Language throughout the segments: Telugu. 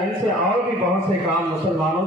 इनसे और भी बहुत से काम मुसलमानों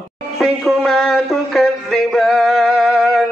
تكذبان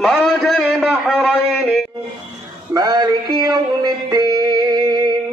مرج البحرين مالك يوم الدين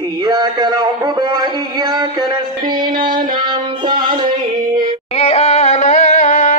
إياك نعبد وإياك نستعين أنعمت عليهم بآلاء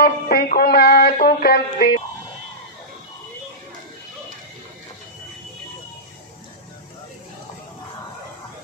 ربكما تكذبان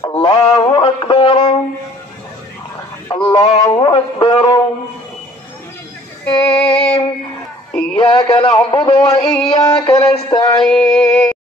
الله أكبر الله أكبر إياك نعبد وإياك نستعين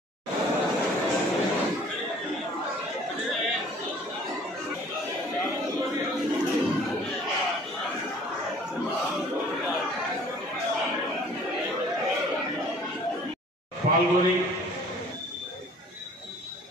పాల్గొని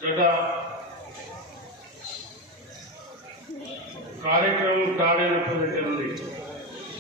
గత కార్యక్రమం స్టార్ట్ అయినప్పటి దగ్గర నుండి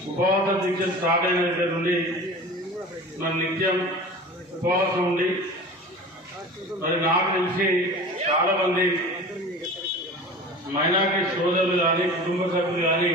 ఉపవాస దీక్ష స్టార్ట్ అయిన దగ్గర నుండి మరి నిత్యం ఉపవాసం ఉండి మరి నాకు తెలిసి చాలామంది మైనారిటీ సోదరులు కానీ కుటుంబ సభ్యులు కానీ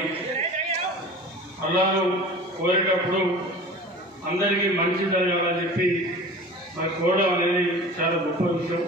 అల్లాను కోరేటప్పుడు అందరికీ మంచి జరగాలని చెప్పి మరి కోరడం అనేది చాలా గొప్ప విషయం.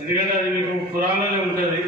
ఎందుకంటే అది మీకు పురాణంలో ఉంటుంది.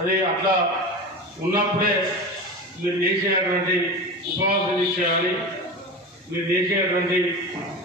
అది అట్లా ఉన్నప్పుడే మీరు చేసేటువంటి ఉపవాస దీక్ష కానీ మీరు చేసేటువంటి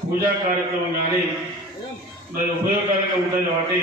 పూజా కార్యక్రమం కానీ మరి ఉపయోగకరంగా ఉంటుంది. కాబట్టి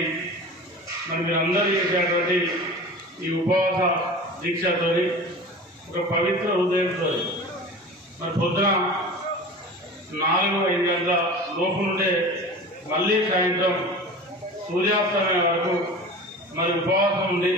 మరి మీరు అందరూ చేసేటువంటి ఈ ఉపవాస దీక్షతో ఒక పవిత్ర హృదయంతో మరి పొద్దున 4-5 గంటల లోపు నుండే మళ్ళీ సాయంత్రం సూర్యాస్తమయం వరకు మరి ఉపవాసం ఉండి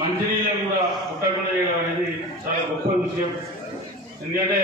మంచినీళ్ళు కూడా పుట్టకుండా చేయడం అనేది చాలా గొప్ప విషయం. ఎందుకంటే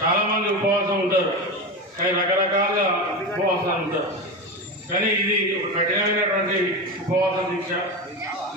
చాలామంది ఉపవాసం ఉంటారు, కానీ రకరకాలుగా ఉపవాసాలు ఉంటారు. కానీ ఇది ఒక కఠినమైనటువంటి ఉపవాస దీక్ష.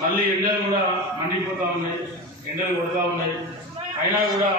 మళ్ళీ ఎండలు కూడా మండిపోతూ ఉన్నాయి, ఎండలు కొడుతూ ఉన్నాయి. అయినా కూడా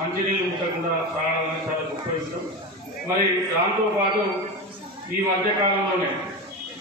మంచినీళ్ళు ముట్టకుండా తాగడం అనేది చాలా గొప్ప విషయం. మరి దాంతోపాటు ఈ మధ్యకాలంలోనే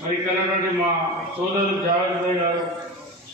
మరి ఇక్కడ మా సోదరులు జావేద్ భాయ్ గారు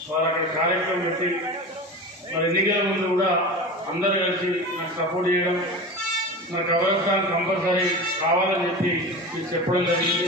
వారు అక్కడ కార్యక్రమం పెట్టి మరి ఎన్నికల ముందు కూడా అందరూ కలిసి నాకు సపోర్ట్ చేయడం, నా కబ్రస్థాన్ కంపల్సరీ కావాలని చెప్పి మీకు చెప్పడం జరిగింది.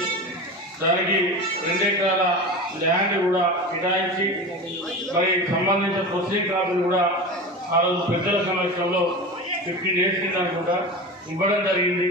దానికి 2 ఎకరాల ల్యాండ్ కూడా కేటాయించి మరి సంబంధించిన ప్రొసీడింగ్ కాపీలు కూడా ఆ రోజు పెద్దల సమక్షంలో 15 days కింద కూడా ఇవ్వడం జరిగింది.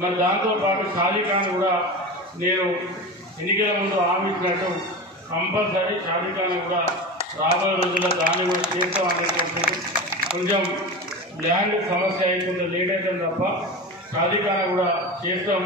మరి దాంతోపాటు షాదీఖాన్ కూడా నేను ఎన్నికల ముందు హామీ ఇచ్చినట్టు కంపల్సరీ షాదీఖాన్ కూడా రాబోయే రోజుల్లో దాన్ని కూడా చేస్తాం అనేటువంటి కొంచెం ల్యాండ్ సమస్య అయిపోతే లేట్ అవుతుంది తప్ప షాదీఖాన్ కూడా చేస్తాం.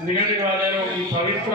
ఎందుకంటే నేను ఈ పవిత్ర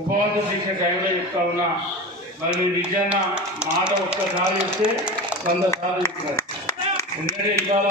ఉపవాస దీక్ష టైంలో చెప్తా ఉన్నా. మరి నువ్వు నిజంగా మాట ఒక్కసారి చెప్తే 100 సార్లు చెప్తున్నారు. ఎందుకంటే ఇవాళ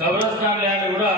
కబ్రస్థాన్ ల్యాండ్ కూడా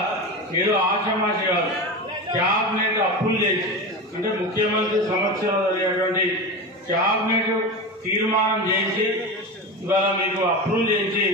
ఏదో ఆషామాషి కాదు, క్యాబినెట్ అప్రూవ్ చేసి, అంటే ముఖ్యమంత్రి సమక్షంలో జరిగేటువంటి క్యాబినెట్ తీర్మానం చేసి ఇవాళ మీకు అప్రూవ్ చేసి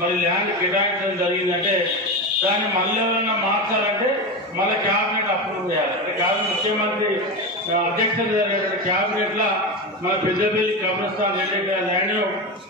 మరి ల్యాండ్ కేటాయించడం జరిగిందంటే దాన్ని మళ్ళీ ఎవరైనా మార్చాలంటే మళ్ళీ క్యాబినెట్ అప్రూవ్ చేయాలి. అంటే క్యాబినెట్ ముఖ్యమంత్రి అధ్యక్షత జరిగేటువంటి క్యాబినెట్లో మన పెద్దపల్లి కబ్రస్థాన్ ల్యాండ్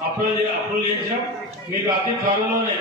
అప్రూవ్ చేసినాం. మీకు అతి త్వరలోనే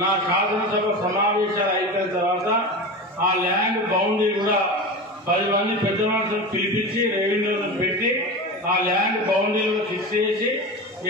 నా శాసనసభ సమావేశాలు అయిపోయిన తర్వాత ఆ ల్యాండ్ బౌండరీ కూడా 10 మంది పెద్ద మనుషులు పిలిపించి రెవెన్యూలో పెట్టి ఆ ల్యాండ్ బౌండరీలో ఫిక్స్ చేసి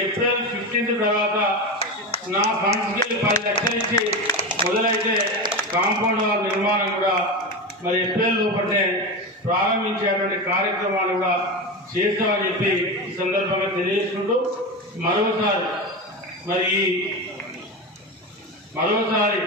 April 15th తర్వాత నా ఫండ్స్కి 10 లక్షలు ఇచ్చి మొదలైతే కాంపౌండ్ వాల్ నిర్మాణం కూడా మరి ఏప్రిల్ లోపలనే ప్రారంభించేటువంటి కార్యక్రమాలు కూడా చేస్తామని చెప్పి ఈ సందర్భంగా తెలియజేసుకుంటూ మరోసారి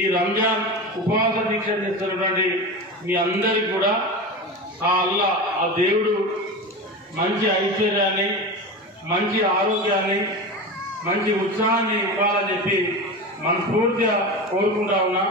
ఈ రంజాన్ ఉపవాస దీక్ష చేస్తున్నటువంటి మీ అందరికీ కూడా ఆ దేవుడు మంచి ఐశ్వర్యాన్ని, మంచి ఆరోగ్యాన్ని, మంచి ఉత్సాహాన్ని ఇవ్వాలని చెప్పి మనస్ఫూర్తిగా కోరుకుంటా ఉన్నా.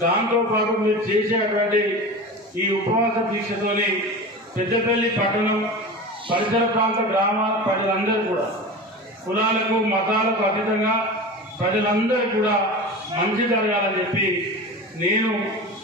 దాంతోపాటు మీరు చేసేటువంటి ఈ ఉపవాస దీక్షతోని పెద్దపల్లి పట్టణం పరిసర ప్రాంత గ్రామాల ప్రజలందరూ కూడా కులాలకు మతాలకు అతీతంగా ప్రజలందరూ కూడా మంచి జరగాలని చెప్పి నేను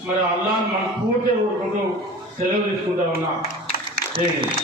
మరి అల్లాహ్ను మనస్ఫూర్తిగా కోరుకుంటూ సెలవు తీసుకుంటా ఉన్నా. జై హింద్.